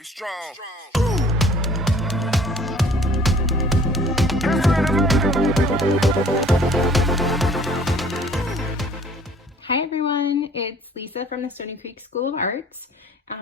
Get strong. Hi everyone, it's Lisa from the Stoney Creek School of Arts.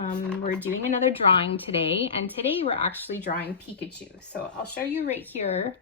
We're doing another drawing today, and today we're actually drawing Pikachu. So I'll show you right here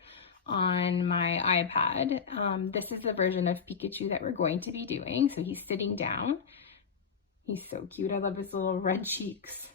on my iPad. This is the version of Pikachu that we're going to be doing. So he's sitting down. He's so cute. I love his little red cheeks.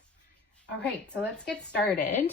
All right, so let's get started.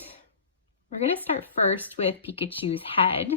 We're gonna start first with Pikachu's head.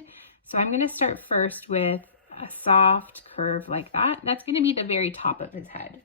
So I'm gonna start first with a soft curve like that. That's gonna be the very top of his head.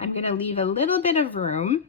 I'm gonna leave a little bit of room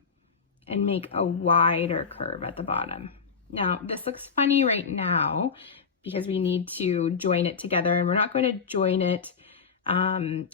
and make a wider curve at the bottom. Now, this looks funny right now because we need to join it together, and we're not going to join it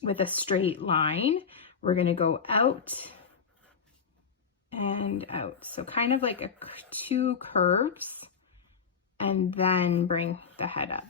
with a straight line. We're gonna go out and out. So kind of like two curves, and then bring the head up.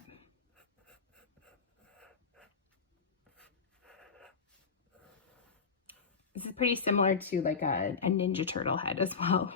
This is pretty similar to like a Ninja Turtle head as well.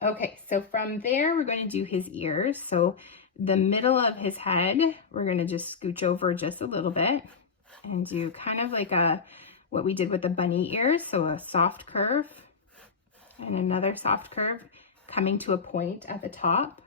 Okay, so from there, we're going to do his ears. So the middle of his head, we're going to just scooch over just a little bit and do kind of like what we did with the bunny ears. So a soft curve and another soft curve coming to a point at the top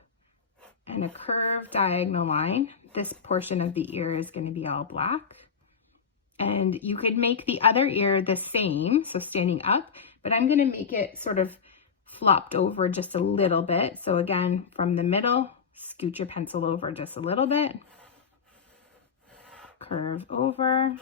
and a curved diagonal line. This portion of the ear is going to be all black. And you could make the other ear the same, so standing up, but I'm going to make it sort of flopped over just a little bit. So again, from the middle, scoot your pencil over just a little bit, curve over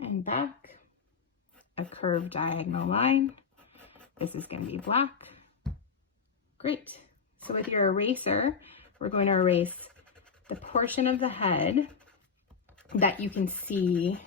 and back, a curved diagonal line. This is going to be black. Great. So with your eraser, we're going to erase the portion of the head that you can see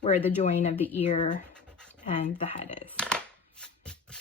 where the join of the ear and the head is.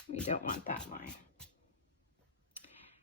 We don't want that line.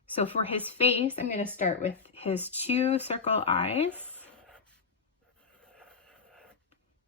So for his face, I'm going to start with his two circle eyes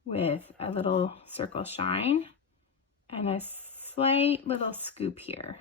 with a little circle shine and a slight little scoop here.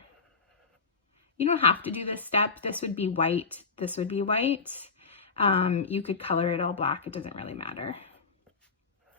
You don't have to do this step. This would be white. This would be white. You could color it all black. It doesn't really matter.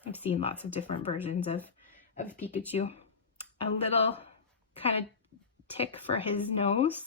I've seen lots of different versions of Pikachu. A little kind of tick for his nose.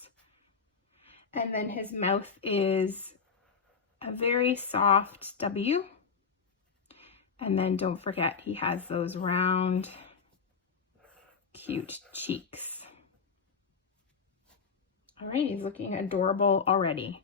And then his mouth is a very soft W. And then don't forget, he has those round, cute cheeks. All right, he's looking adorable already.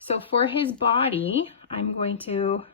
So for his body, I'm going to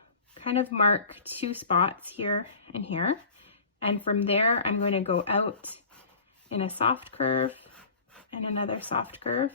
kind of mark two spots here and here. And from there, I'm going to go out in a soft curve and another soft curve,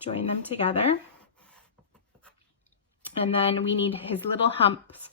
join them together. And then we need his little humps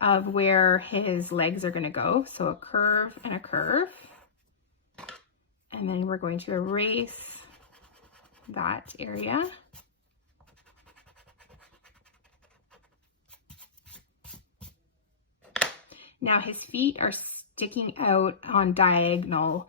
of where his legs are going to go. So a curve and a curve. And then we're going to erase that area. Now his feet are sticking out on diagonal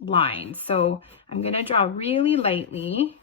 lines. So I'm going to draw really lightly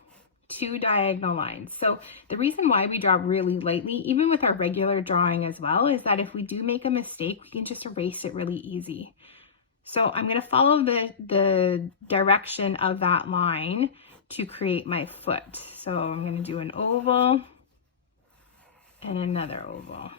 two diagonal lines. So the reason why we draw really lightly, even with our regular drawing as well, is that if we do make a mistake, we can just erase it really easy. So I'm going to follow the direction of that line to create my foot. So I'm going to do an oval and another oval.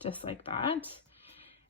Just like that.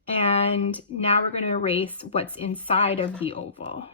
And now we're going to erase what's inside of the oval.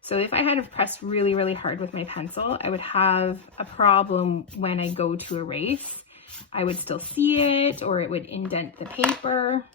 So if I had have pressed really, really hard with my pencil, I would have a problem when I go to erase. I would still see it, or it would indent the paper.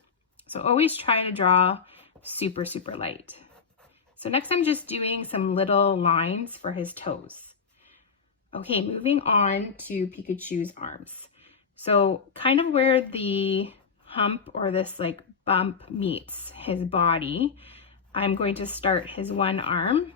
So always try to draw super, super light. So next I'm just doing some little lines for his toes. Okay, moving on to Pikachu's arms. So kind of where the hump or this like bump meets his body, I'm going to start his one arm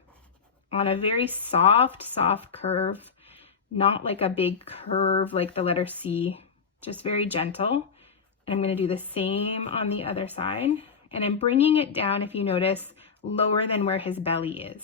on a very soft, soft curve, not like a big curve like the letter C, just very gentle. I'm going to do the same on the other side. And I'm bringing it down, if you notice, lower than where his belly is.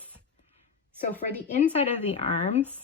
So for the inside of the arms,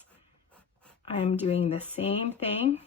I'm doing the same thing,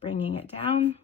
bringing it down,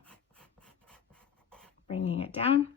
bringing it down.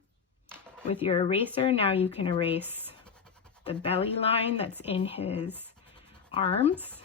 With your eraser, now you can erase the belly line that's in his arms.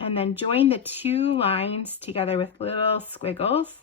And then join the two lines together with little squiggles.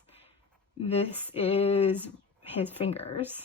This is his fingers.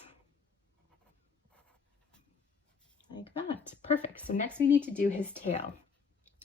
Like that. Perfect. So next we need to do his tail.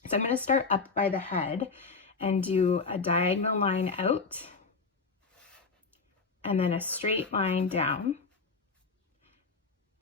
So I'm going to start up by the head and do a diagonal line out and then a straight line down.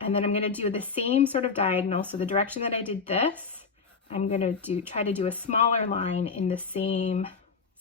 And then I'm going to do the same sort of diagonal. So the direction that I did this, I'm going to try to do a smaller line in the same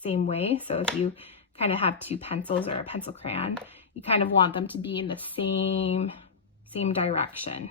way. So if you kind of have two pencils or a pencil crayon, you kind of want them to be in the same direction.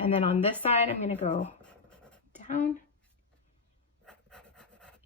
And then on this side, I'm going to go down,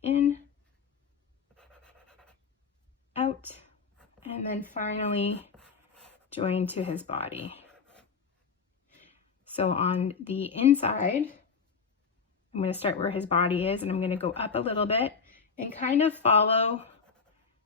in, out, and then finally join to his body. So on the inside, I'm going to start where his body is, and I'm going to go up a little bit and kind of follow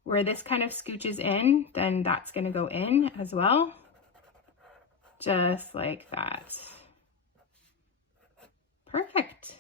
where this kind of scooches in, then that's going to go in as well, just like that. Perfect.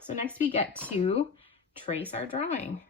So next we get to trace our drawing.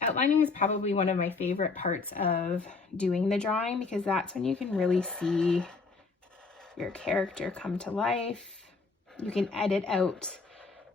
Outlining is probably one of my favorite parts of doing the drawing because that's when you can really see your character come to life. You can edit out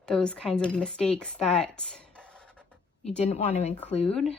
those kinds of mistakes that you didn't want to include.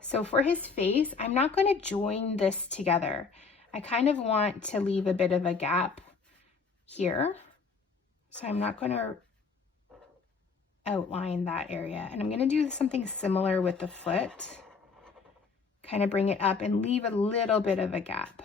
So for his face, I'm not going to join this together. I kind of want to leave a bit of a gap here. So I'm not going to outline that area. And I'm going to do something similar with the foot. Kind of bring it up and leave a little bit of a gap.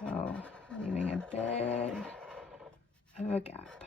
So leaving a bit of a gap.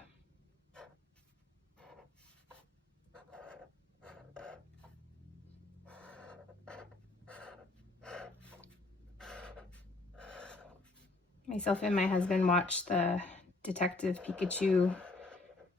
Myself and my husband watched the Detective Pikachu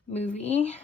movie,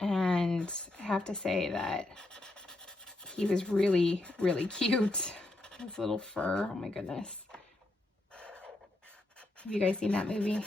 and I have to say that he was really, really cute. His little fur, oh my goodness. Have you guys seen that movie?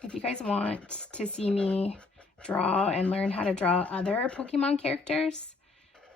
If you guys want to see me draw and learn how to draw other Pokemon characters,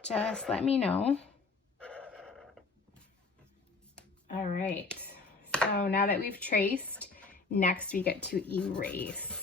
just let me know. All right, so now that we've traced, next we get to erase.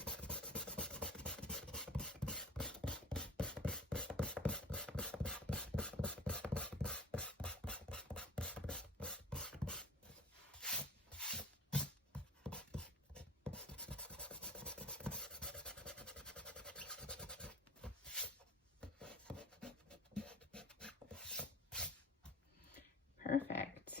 Perfect.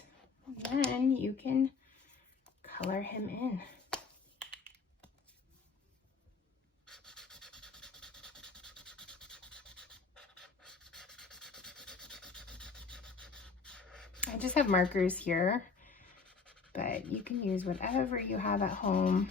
And then you can color him in. I just have markers here, but you can use whatever you have at home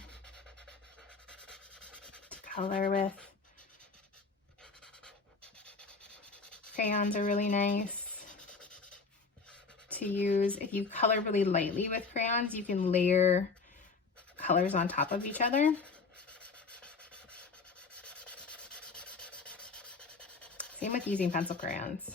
to color with. Crayons are really nice to use. If you color really lightly with crayons, you can layer colors on top of each other. Same with using pencil crayons.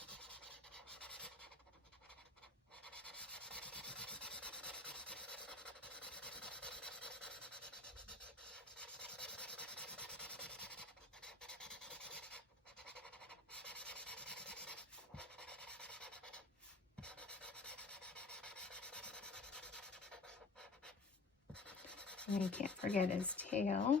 And you can't forget his tail.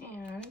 And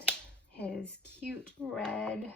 his cute red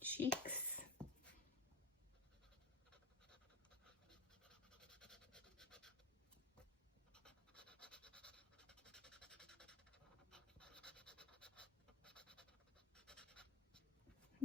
cheeks.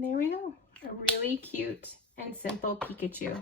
There we go, a really cute and simple Pikachu.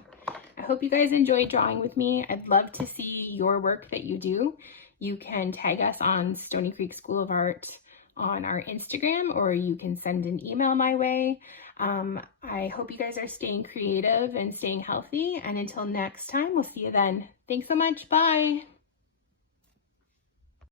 I hope you guys enjoyed drawing with me. I'd love to see your work that you do. You can tag us on Stoney Creek School of Art on our Instagram, or you can send an email my way. I hope you guys are staying creative and staying healthy, and until next time, we'll see you then. Thanks so much, bye!